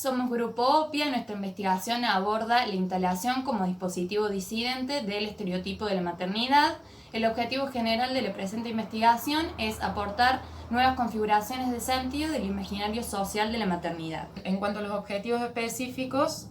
Somos Grupo OPIA y nuestra investigación aborda la instalación como dispositivo disidente del estereotipo de la maternidad. El objetivo general de la presente investigación es aportar nuevas configuraciones de sentido del imaginario social de la maternidad. En cuanto a los objetivos específicos,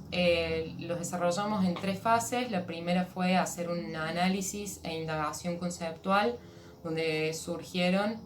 los desarrollamos en 3 fases. La primera fue hacer un análisis e indagación conceptual, donde surgieron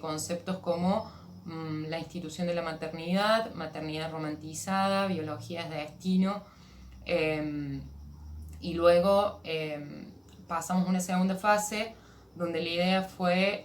conceptos como la institución de la maternidad, maternidad romantizada, biología de destino, y luego pasamos a una segunda fase donde la idea fue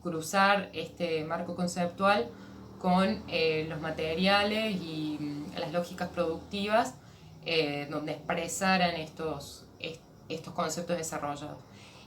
cruzar este marco conceptual con los materiales y las lógicas productivas, donde expresaran estos conceptos desarrollados.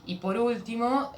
Y por último,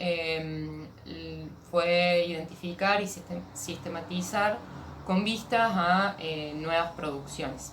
fue identificar y sistematizar con vistas a nuevas producciones.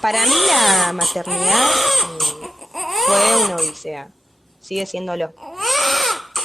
Para mí la maternidad fue una odisea, sigue siéndolo.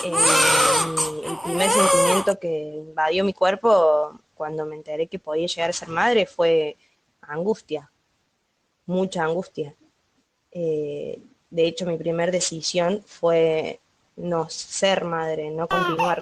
El primer sentimiento que invadió mi cuerpo cuando me enteré que podía llegar a ser madre fue angustia, mucha angustia. De hecho, mi primera decisión fue no ser madre, no continuar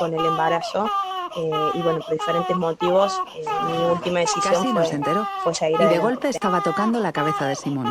con el embarazo. Y bueno, por diferentes motivos, mi última decisión Casi no se enteró. fue seguir Y de adelante. golpe estaba tocando la cabeza de Simón.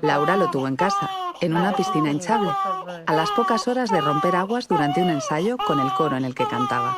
Laura lo tuvo en casa, en una piscina hinchable, a las pocas horas de romper aguas durante un ensayo con el coro en el que cantaba.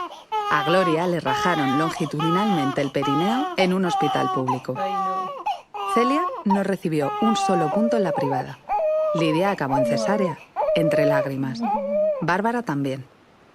A Gloria le rajaron longitudinalmente el perineo en un hospital público. Celia no recibió un solo punto en la privada. Lidia acabó en cesárea, entre lágrimas. Bárbara también.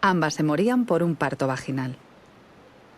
Ambas se morían por un parto vaginal.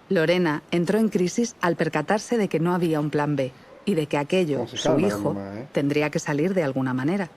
Lorena entró en crisis al percatarse de que no había un plan B y de que aquello, su hijo, tendría que salir de alguna manera.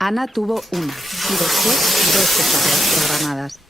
Ana tuvo una y después 2 cesáreas programadas.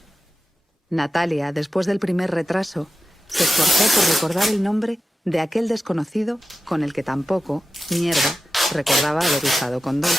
Natalia, después del primer retraso, se esforzó por recordar el nombre de aquel desconocido con el que tampoco, mierda, recordaba haber usado condón.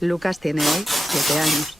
Lucas tiene hoy 7 años.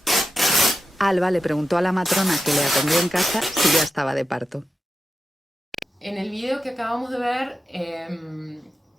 Alba le preguntó a la matrona que le atendió en casa si ya estaba de parto. En el video que acabamos de ver,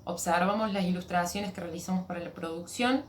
observamos las ilustraciones que realizamos para la producción,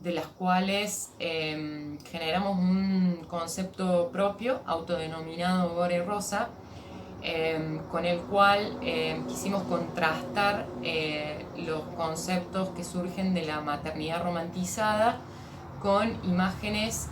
de las cuales generamos un concepto propio, autodenominado Gore Rosa, con el cual quisimos contrastar los conceptos que surgen de la maternidad romantizada con imágenes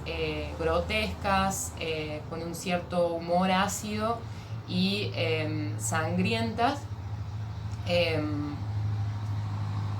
grotescas, con un cierto humor ácido y sangrientas,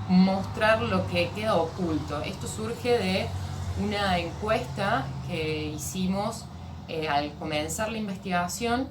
mostrar lo que queda oculto. Esto surge de una encuesta que hicimos al comenzar la investigación,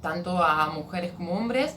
tanto a mujeres como hombres,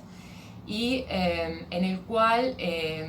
y en el cual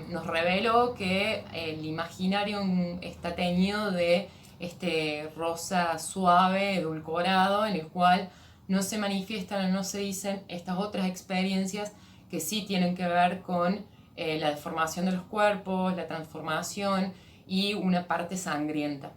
nos reveló que el imaginario está teñido de este rosa suave, edulcorado, en el cual no se manifiestan o no se dicen estas otras experiencias que sí tienen que ver con la deformación de los cuerpos, la transformación y una parte sangrienta.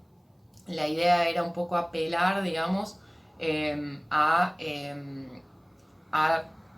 La idea era un poco apelar, digamos,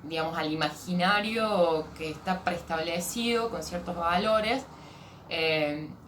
digamos, al imaginario que está preestablecido con ciertos valores,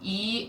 y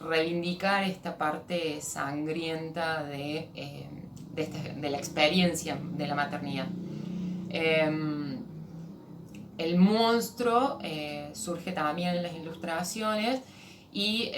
reivindicar esta parte sangrienta de la experiencia de la maternidad. El monstruo surge también en las ilustraciones y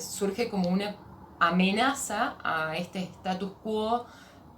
surge como una amenaza a este status quo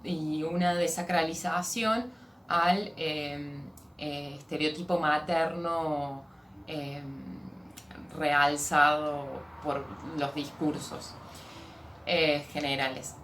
y una desacralización al estereotipo materno realzado por los discursos generales.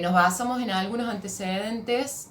Nos basamos en algunos antecedentes,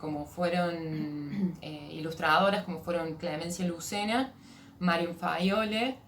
como fueron ilustradoras, como fueron Clemencia Lucena, Marion Faiole,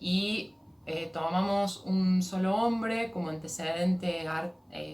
y tomamos un solo hombre como antecedente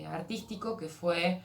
artístico, que fue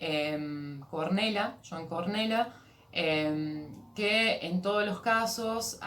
Joan Cornella, que en todos los casos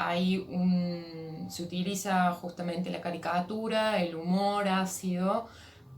se utiliza justamente la caricatura, el humor ácido,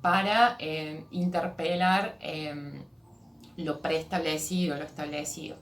para interpelar lo preestablecido, lo establecido.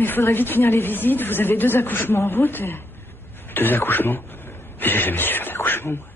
mais il faudrait vite finir les visites. Vous avez 2 accouchements en route. 2 accouchements? Mais j'ai jamais su faire d'accouchement, moi.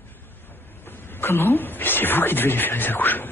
Comment? Mais c'est vous qui devez les faire, les accouchements.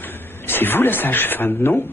C'est vous la sage-femme, non?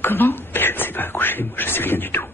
Comment? Mais je ne sais pas accoucher, moi, je sais rien du tout.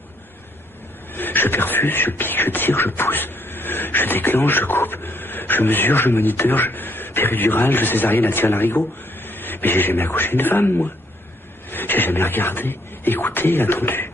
Je perfuse, je pique, je tire, je pousse. Je déclenche, je coupe. Je mesure, je moniteur, péridurale, je césarienne à tire-larigot. Mais j'ai jamais accouché une femme, moi. J'ai jamais regardé, écouté, attendu.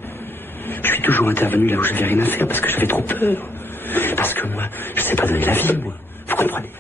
Je suis toujours intervenu là où j'avais rien à faire parce que j'avais trop peur. Parce que moi, je sais pas donner la vie, moi. Vous comprenez?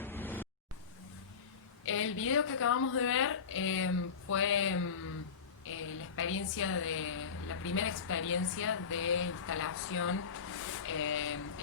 El video que acabamos de ver fue la primera experiencia de instalación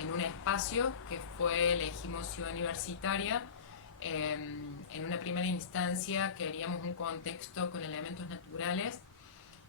en un espacio que fue elegimos Ciudad Universitaria. En una primera instancia queríamos un contexto con elementos naturales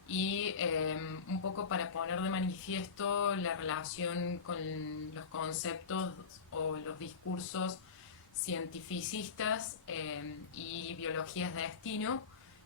y un poco para poner de manifiesto la relación con los conceptos o los discursos cientificistas y biologías de destino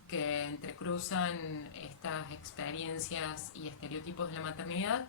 que entrecruzan estas experiencias y estereotipos de la maternidad.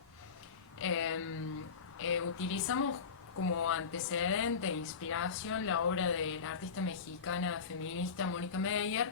Utilizamos como antecedente e inspiración la obra de la artista mexicana feminista Mónica Meyer,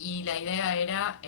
y la idea era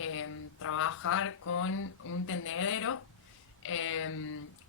trabajar con un tendedero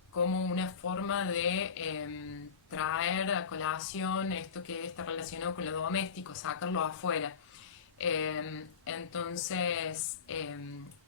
como una forma de traer a colación esto que está relacionado con lo doméstico, sacarlo afuera. Entonces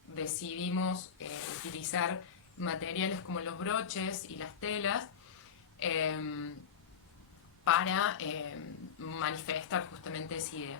decidimos utilizar materiales como los broches y las telas para manifestar justamente esa idea.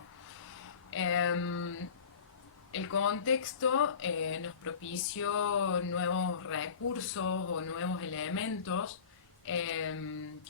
El contexto nos propició nuevos recursos o nuevos elementos,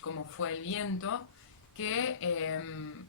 como fue el viento, que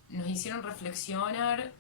nos hicieron reflexionar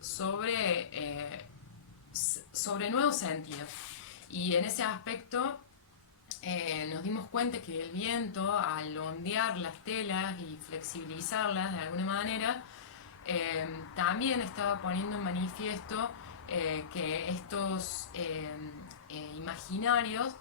sobre nuevos sentidos. Y en ese aspecto nos dimos cuenta que el viento, al ondear las telas y flexibilizarlas de alguna manera, también estaba poniendo en manifiesto que estos imaginarios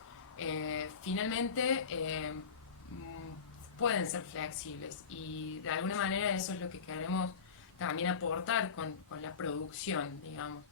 finalmente pueden ser flexibles, y de alguna manera eso es lo que queremos también aportar con la producción, digamos.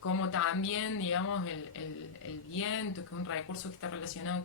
Como también, digamos, el viento, que es un recurso que está relacionado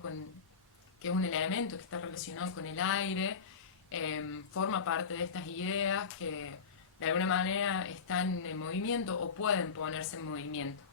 que es un elemento que está relacionado con el aire, forma parte de estas ideas que de alguna manera están en movimiento o pueden ponerse en movimiento.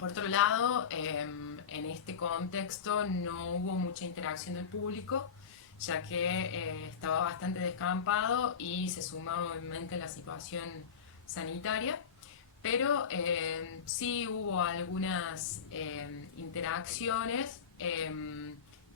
Por otro lado, en este contexto no hubo mucha interacción del público, ya que estaba bastante descampado y se sumaba obviamente la situación sanitaria, pero sí hubo algunas interacciones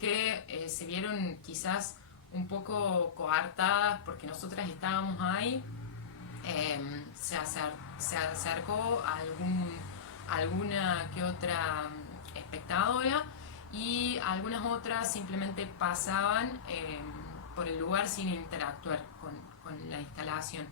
que se vieron quizás un poco coartadas porque nosotras estábamos ahí. Se acercó alguna que otra espectadora y algunas otras simplemente pasaban por el lugar sin interactuar con la instalación.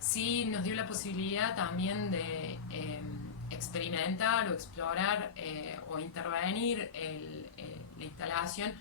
Sí nos dio la posibilidad también de experimentar o explorar o intervenir la instalación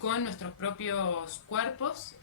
con nuestros propios cuerpos,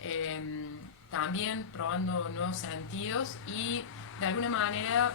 también probando nuevos sentidos y de alguna manera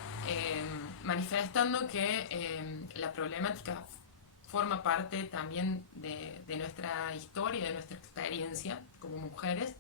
manifestando que la problemática forma parte también de nuestra historia, de nuestra experiencia como mujeres,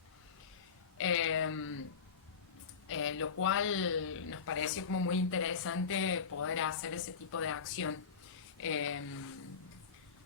lo cual nos pareció como muy interesante poder hacer ese tipo de acción.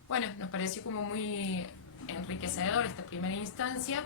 Bueno, nos pareció como muy enriquecedor esta primera instancia,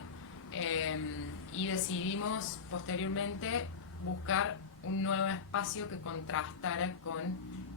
y decidimos posteriormente buscar un nuevo espacio que contrastara con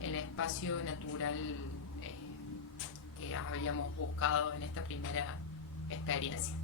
el espacio natural que habíamos buscado en esta primera experiencia.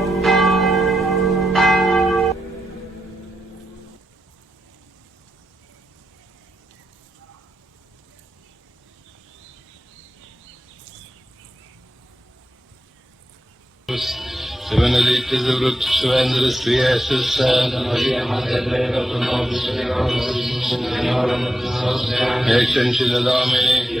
Se benedictus fructus ventris tui, Iesus. Santa Maria, Mater Dei, ora pro nobis peccatoribus, et in hora mortis nostre. Ecce Domini,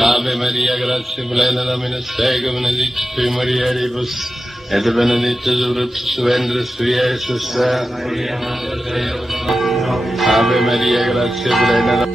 Ave Maria, gratia plena, Dominus tecum, benedictus tui mulieribus, et benedictus fructus ventris tui, Iesus. Santa Maria, Mater Dei, ora pro nobis. Ave Maria, gratia plena.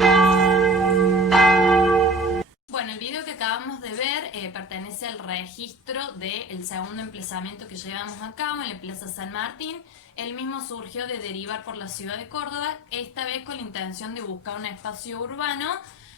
Bueno, el video que acabamos de ver pertenece al registro del segundo emplazamiento que llevamos a cabo en la Plaza San Martín. El mismo surgió de derivar por la ciudad de Córdoba, esta vez con la intención de buscar un espacio urbano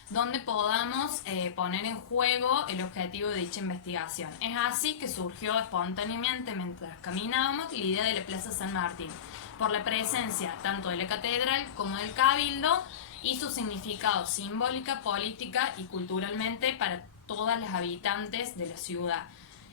donde podamos poner en juego el objetivo de dicha investigación. Es así que surgió espontáneamente mientras caminábamos la idea de la Plaza San Martín, por la presencia tanto de la catedral como del cabildo y su significado simbólica, política y culturalmente para todas las habitantes de la ciudad.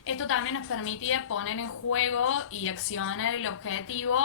Esto también nos permitía poner en juego y accionar el objetivo,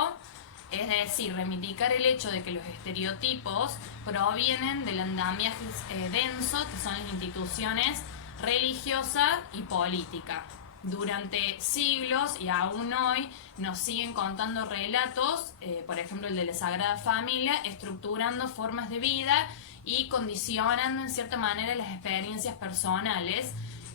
es decir, reivindicar el hecho de que los estereotipos provienen del andamiaje denso que son las instituciones religiosa y política. Durante siglos y aún hoy nos siguen contando relatos, por ejemplo el de la Sagrada Familia, estructurando formas de vida y condicionando en cierta manera las experiencias personales,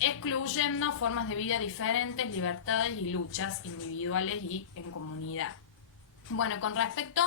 excluyendo formas de vida diferentes, libertades y luchas individuales y en comunidad. Bueno, con respecto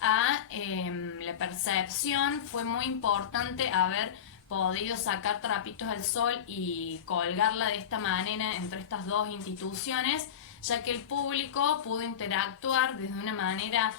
a la percepción, fue muy importante haber podido sacar trapitos al sol y colgarla de esta manera entre estas dos instituciones, ya que el público pudo interactuar desde una manera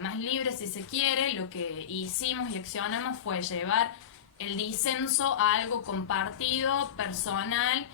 más libre, si se quiere. Lo que hicimos y accionamos fue llevar el disenso a algo compartido, personal,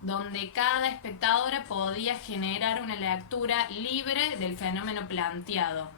donde cada espectadora podía generar una lectura libre del fenómeno planteado.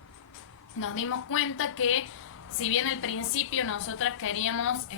Nos dimos cuenta que si bien al principio nosotras queríamos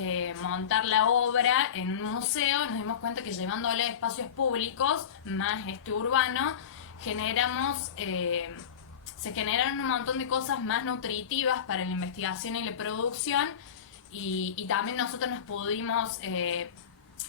montar la obra en un museo, nos dimos cuenta que llevándole a espacios públicos, más urbano, se generaron un montón de cosas más nutritivas para la investigación y la producción, y también nosotros nos pudimos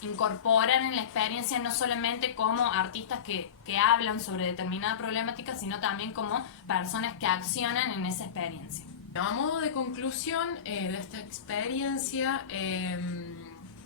incorporar en la experiencia no solamente como artistas que hablan sobre determinada problemática, sino también como personas que accionan en esa experiencia. A modo de conclusión de esta experiencia,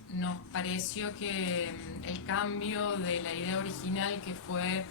nos pareció que el cambio de la idea original, que fue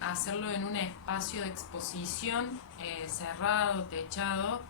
hacerlo en un espacio de exposición cerrado, techado,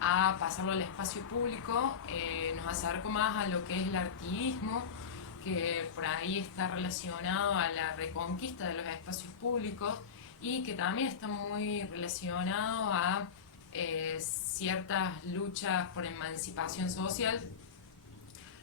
a pasarlo al espacio público, nos acercó más a lo que es el artivismo, que por ahí está relacionado a la reconquista de los espacios públicos, y que también está muy relacionado a ciertas luchas por emancipación social,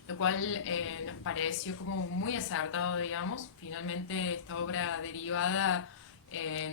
lo cual nos pareció como muy acertado, digamos. Finalmente esta obra derivada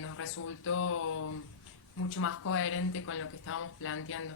nos resultó mucho más coherente con lo que estábamos planteando.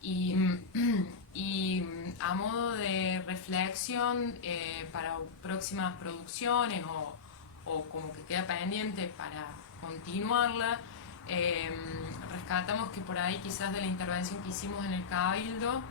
Y a modo de reflexión para próximas producciones o como que queda pendiente para continuarla, rescatamos que por ahí quizás de la intervención que hicimos en el Cabildo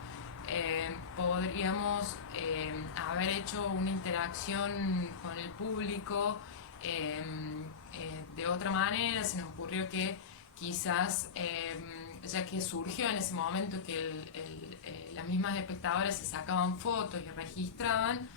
podríamos haber hecho una interacción con el público de otra manera. Se nos ocurrió que quizás, ya que surgió en ese momento que las mismas espectadoras se sacaban fotos y registraban,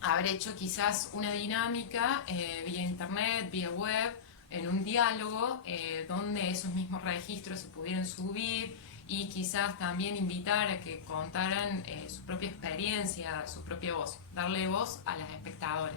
haber hecho quizás una dinámica vía internet, vía web, en un diálogo donde esos mismos registros se pudieran subir, y quizás también invitar a que contaran su propia experiencia, su propia voz, darle voz a las espectadoras.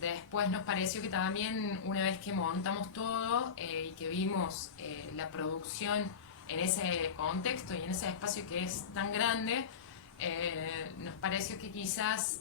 Después nos pareció que también, una vez que montamos todo y que vimos la producción en ese contexto y en ese espacio que es tan grande, nos pareció que quizás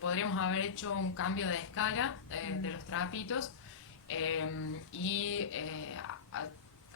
podríamos haber hecho un cambio de escala de los trapitos y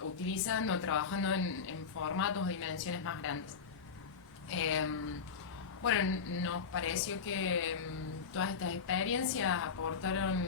utilizando o trabajando en formatos o dimensiones más grandes. Bueno, nos pareció que todas estas experiencias aportaron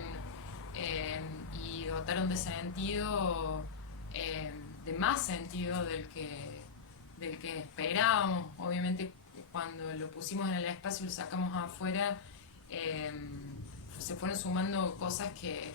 y dotaron de sentido, de más sentido del que esperábamos. Obviamente cuando lo pusimos en el espacio y lo sacamos afuera, se fueron sumando cosas que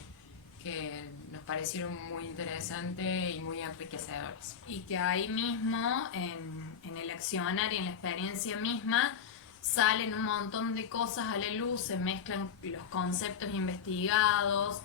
nos parecieron muy interesantes y muy enriquecedoras. Y que ahí mismo, en el accionar y en la experiencia misma, salen un montón de cosas a la luz, se mezclan los conceptos investigados,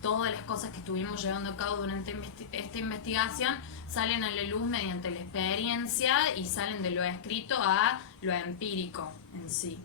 todas las cosas que estuvimos llevando a cabo durante esta investigación salen a la luz mediante la experiencia y salen de lo escrito a lo empírico en sí.